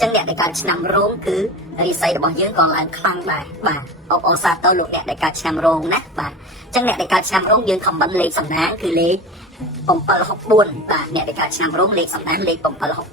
ចឹងអ្នកដែលកើតឆ្នាំរោងគឺរិស័យរបស់យើងក៏ឡើងខ្លាំងដែរបាទអបអរសាទរលោកអ្នកដែលកើតឆ្នាំរោងណាបាទចឹងអ្នកដែលកើតឆ្នាំរោងយើងខមមិនលេខសំណាងគឺលេខ764បាទអ្នកដែលកើតឆ្នាំរោងលេខសំណាងលេខ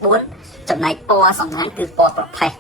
764ចំណែកពណ៌សំណាងគឺពណ៌ប្រផេះ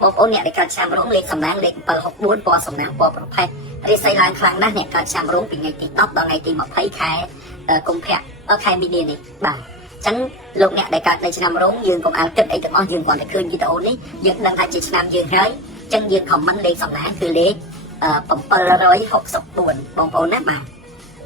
បងប្អូនអ្នកដែលកើតឆ្នាំរោងលេខសំណាងលេខ764ពណ៌សំណាងពណ៌ប្រផេះរិស័យឡើងខ្លាំងណាស់អ្នកកើតឆ្នាំរោងពីថ្ងៃទី10ដល់ថ្ងៃទី20ខែកុម្ភៈខែមីនានេះបាទចឹងលោកអ្នកដែលកើតនៅឆ្នាំរោងយើងកុំអាលគិតអីទាំងអស់យើងគ្រាន់តែឃើញវីដេអូនេះយើងដឹងថាជាឆ្នាំយើងហើយចឹងយើងខមមិនលេខសំណាងគឺលេខ764បងប្អូនណាបាទ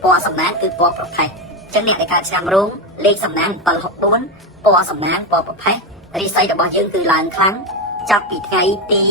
ពណ៌សំណាងគឺពណ៌ប្រផេះចឹងអ្នកដែលកើតឆ្នាំរោងលេខសំណាង764ពណ៌សំណាងពណ៌ប្រផេះរិស័យរបស់យើងគឺឡើងខ្លាំងចាប់ពីថ្ងៃទី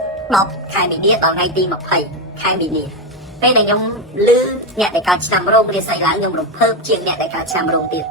10ខែមីនាដល់ថ្ងៃទី20ខែមីនាពេលដែលខ្ញុំឮអ្នកដែលកើតឆ្នាំរោងរិស័យឡើងខ្ញុំរំភើបជាងអ្នកដែលកើតឆ្នាំរោងទៀត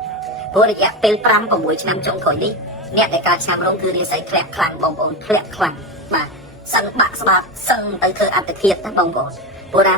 ព្រោះរយៈពេល5-6ឆ្នាំចុងក្រោយនេះអ្នកដែលកើតឆ្នាំរោងគឺរាសីធ្លាក់ខ្លាំងបងប្អូនធ្លាក់ខ្លាំងបាទសឹងបាក់ស្បាតសឹងទៅធ្វើអត្តឃាតណាបងប្អូនព្រោះថា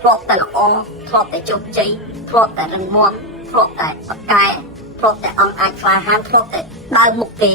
ធ្លាប់តែល្អធ្លាប់តែជោគជ័យធ្លាប់តែរឹងមាំធ្លាប់តែបកកែធ្លាប់តែអង្គអាចខ្លាហានធ្លាប់តែដើរមុខគេឥ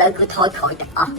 ឡូវគឺថយក្រោយទាំងអស់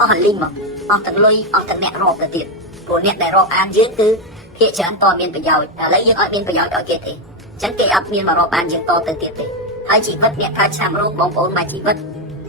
អស់លីងមកអស់ទាំងលុយអស់ទាំងអ្នករាប់ទៅទៀតព្រោះអ្នកដែលរាប់អានយើងគឺភាគច្រើនតមានប្រយោជន៍ឥឡូវយើងអត់មានប្រយោជន៍ដល់គេទេអញ្ចឹងគេអត់មានមករាប់អានយើងតទៅទៀតទេហើយជីវិតអ្នកកើតឆ្នាំរោងបងប្អូនមកជីវិត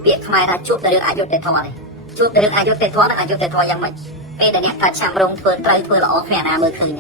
ពាក្យខ្មែរថាជួបតែរឿងអយុត្តិធម៌នេះជួបតែរឿងអយុត្តិធម៌ហ្នឹងអយុត្តិធម៌យ៉ាងម៉េចពេលដែលអ្នកកើតឆ្នាំរោងធ្វើត្រូវធ្វើល្អគ្មានណាមើលឃើញ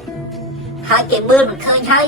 ហើយគេមើលមិនឃើញហើយ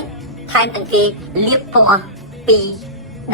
ថែមទាំងគេលៀបពណ៌ពី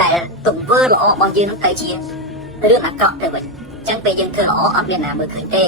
ដែលទង្វើល្អរបស់យើងនឹងទៅជារឿងអាក្រក់ទៅវិញអញ្ចឹងពេលយើងធ្វើល្អអត់មានណាមើលឃើញទេ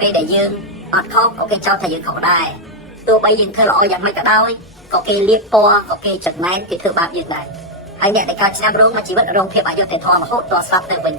ពេលដែលយើងអត់ខុសក៏គេចោទថាយើងខុសដែរទោះបីយើងធ្វើល្អយ៉ាងម៉េចក៏ដោយក៏គេលៀបពណ៌ក៏គេចំណែនគេធ្វើបាបយើងដែរហើយអ្នកដែលកើតឆ្នាំរោងមកជីវិតរងភាពអយុត្តិធម៌រហូតដល់ស្លាប់ទៅវិញ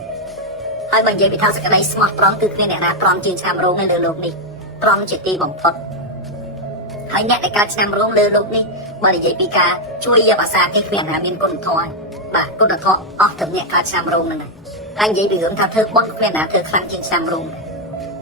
ហើយបើនិយាយពីថាសក្តីស្មោះត្រង់គឺគ្មានអ្នកណាត្រង់ជាងឆ្នាំរោងនៅលើលោកនេះត្រង់ជាទីបំផុតហើយអ្នកដែលកើតឆ្នាំរោងលើលោកនេះបើនិយាយពីការជួយយកអាសាគេគ្មានអ្នកណាមានគុណធម៌បាទគុណធម៌អស់ទាំងអ្នកកើតឆ្នាំរោងហ្នឹងហើយនិយាយពីរឿងថាធ្វើបុណ្យគ្មានអ្នកណាធ្វើខ្លាំងជាងឆ្នាំរោង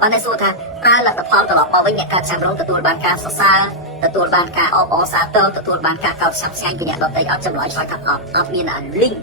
ប៉ុន្តែសួរថាតើលទ្ធផលត្រឡប់មកវិញអ្នកកើតឆ្នាំរោងទទួលបានការសរសើរទទួលបានការអបអរសាទរទទួលបានការកោតសរសើរពីអ្នកដទៃអត់ចម្លើយឆ្លើយថាអត់មានអាលីង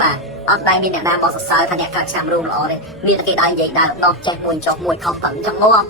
បាទអត់ដែលមានអ្នកណាមកសរសើរថាអ្នកកើតឆ្នាំរោងល្អទេមានតែគេដើរនិយាយដើរដោះចេះមួយចុះមួយខុសតឹងចឹងមក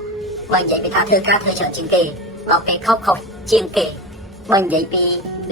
បើនិយាយពីថាធ្វើការធ្វើច្រើនជាងគេដល់ពេលខុសជាងគេបើនិយាយពី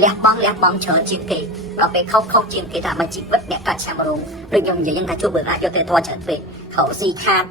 លះបង់ច្រើនជាងគេដល់ពេលខុសជាងគេថាបើជីវិតអ្នកកើតឆ្នាំរោងដូចខ្ញុំនិយាយថាជួបរឿងអយុត្តិធម៌ច្រើនពេកខុសស៊ីខាត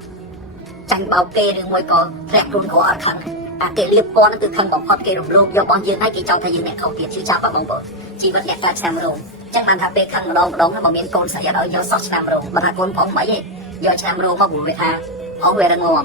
ចាញ់បោកគេឬមួយក៏ធ្លាក់ខ្លួនក៏អត់ខឹងអាគេលៀបពណ៌ហ្នឹងគឺខឹងបំផុតគេរំលោភយករបស់យើងហើយគេចង់ថាយើងអ្នកខុសទៀតជឿចាប់បងប្អូនជីវិតអ្នកកើតឆ្នាំរោងអញ្ចឹងបានថាពេលខឹងម្ដងហ្នឹងបើមានកូនស្រីអត់ឲ្យយកសោះឆ្នាំរោងបើថាកូនផងអីទេយកឆ្នាំរោងមកព្រោះវាថាអូវារងំ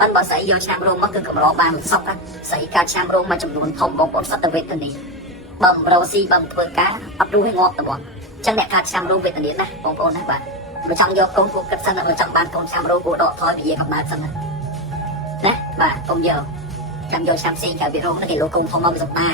ប៉ុន្តែបើស្រីយកឆ្នាំរោងមកគឺកម្របានសក់ស្រីកើតឆ្នាំរោងមួយចំនួនធំបងប្អូនសត្វវេទនាបើមិនរកស៊ីបើមិនធ្វើការអត់រស់ឲ្យងាប់ទៅបងអញ្ចឹងអ្នកកើតឆ្នាំរោងវេទនាណាបងប្អូនណាបាទបើចង់យកកូនគួរគិតសិនបើចង់បានកូនឆ្នាំរោងគួរដកថយវិជាកំណើតសិនណាបាទកុំយកចាំយកឆ្នាំផ្សេងកើតវិរោងហ្នឹងគេលោកកូនធំមកសម្ដា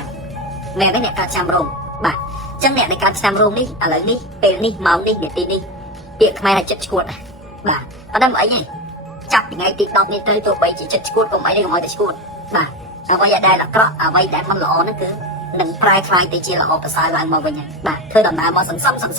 មែនទេអ្នកកើតឆ្នាំរោងបាទអញ្ចឹងអ្នកដែលកើតឆ្នាំរោងនេះឥឡូវនេះពេលនេះម៉ោងនេះនាទីនេះពាក្យខ្មែរថាចិត្តឈួតបាទប៉ុន្តែមិនអីទេចាប់ពីថ្ងៃទី10នេះទៅទោះបីជាចិត្តឈួតកុំអីទេកុំឲ្យតែឈួតបាទអ្វីដែលអាក្រក់អ្វីដែលមិនល្អហ្នឹងគឺនឹងប្រែคลายទៅជាល្អប្រសើរឡើងមកវិញបាទធ្វើដំណើរមកសន្សំអញ្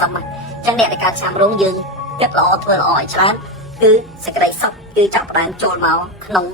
ចឹងអ្នកដែលកើតឆ្នាំរោងយើងគិតល្អធ្វើល្អឲ្យច្រើនគឺសេចក្តីសុខគឺចាប់ផ្ដើមចូលមកក្នុង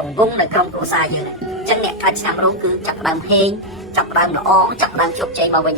រង្វង់នៅក្នុងគ្រួសារយើងអញ្ចឹងអ្នកកើតឆ្នាំរោងគឺចាប់ផ្ដើមហេងចាប់ផ្ដើមល្អចាប់ផ្ដើមជោគជ័យមកវិញ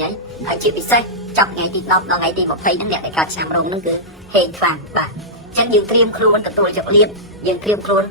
ហើយជាពិសេសចាប់ថ្ងៃទី10ដល់ថ្ងៃទី20ហ្នឹងអ្នកដែលកើតឆ្នាំរោងហ្នឹងគឺហេងខ្លាំងបាទអញ្ចឹងយើងត្រៀមខ្លួនទទួលយកលៀបយើងត្រៀមខ្លួន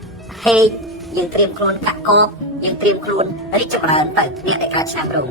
ហេងយើងត្រៀមខ្លួនកាក់កបយើងត្រៀមខ្លួនរីកចម្រើនទៅអ្នកដែលកើតឆ្នាំរោង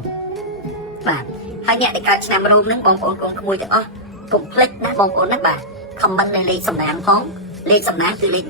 បាទហើយអ្នកដែលកើតឆ្នាំរោងហ្នឹងបងប្អូនកូនក្មួយទាំងអស់កុំភ្លេចណាបងប្អូនណាបាទខមមិននៅលេខសំណាងផងលេខសំណាងគឺលេខ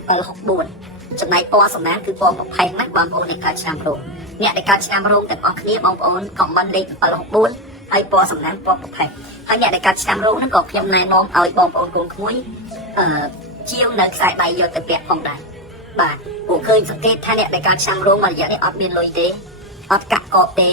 764ចំណែកពណ៌សំណាងគឺពណ៌ប្រផេះណាបងប្អូនអ្នកកើតឆ្នាំរោងអ្នកដែលកើតឆ្នាំរោងទាំងអស់គ្នាបងប្អូនខមមិនលេខ764ហើយពណ៌សំណាងពណ៌ប្រផេះហើយអ្នកដែលកើតឆ្នាំរោងហ្នឹងក៏ខ្ញុំណែនាំឲ្យបងប្អូនកូនក្មួយជាវនៅខ្សែដៃយកទៅពាក់ផងដែរបាទពួកឃើញសង្កេតថាអ្នកដែលកើតឆ្នាំរោងមួយរយៈនេះអត់មានលុយទេអត់កាក់កបទេ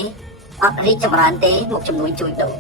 អត់រីកចម្រើនទេមុខជំនួយជួយដូរ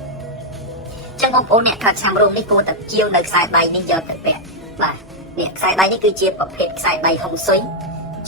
ចឹងបងប្អូនអ្នកកើតឆ្នាំរោងនេះគួរតែជាវនៅខ្សែដៃនេះយកទៅពាក់បាទនេះខ្សែដៃនេះគឺជាប្រភេទខ្សែដៃហុងស៊ុយ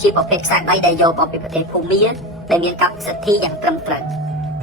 ជាប្រភេទខ្សែដៃដែលយកមកពីប្រទេសភូមាដែលមានកម្មសិទ្ធិយ៉ាងត្រឹមត្រូវ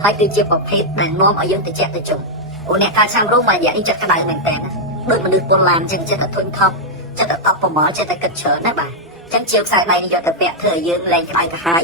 ហើយគឺជាប្រភេទដែលនាំឲ្យយើងទៅជាក់ទៅជុំអូអ្នកកើតឆ្នាំរោងមួយរយៈនេះចិត្តក្តៅមែនតើដូចមនុស្សពលឡានចឹងចិត្តតែធុញថប់ ចិត្តតែតបប្រមល់ចិត្តតែគិតច្រើនណាបាទចឹងជាវខ្សែដៃនេះយកទៅពាក់ធ្វើឲ្យយើងលែងក្តៅក្រហាយ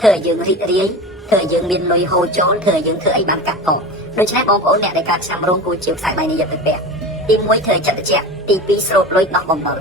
ធ្វើឲ្យយើងរីករាយធ្វើឲ្យយើងមានលុយហូរចូលធ្វើឲ្យយើងធ្វើអីបានកាត់តដូច្នេះបងប្អូនអ្នកដែលកើតឆ្នាំរោងគួរជាវខ្សែដៃនេះយកទៅពាក់ទី1ធ្វើឲ្យចិត្តត្រជាក់ទី2ស្រោតលុយដោះបំណុល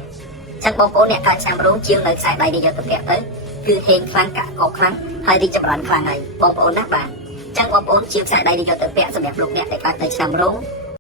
ចឹងបងប្អូនអ្នកកើតឆ្នាំរោងជាវនៅខ្សែដៃនេះយកទៅពាក់ទៅគឺហេងខ្លាំងកាក់កខ្លាំងហើយរីកចម្រើនខ្លាំងហើយបងប្អូនណាបាទចឹងបងប្អូនជាវខ្សែដៃនេះយកទៅពាក់សម្រាប់លោកអ្នកដែលកើតនៅឆ្នាំរោង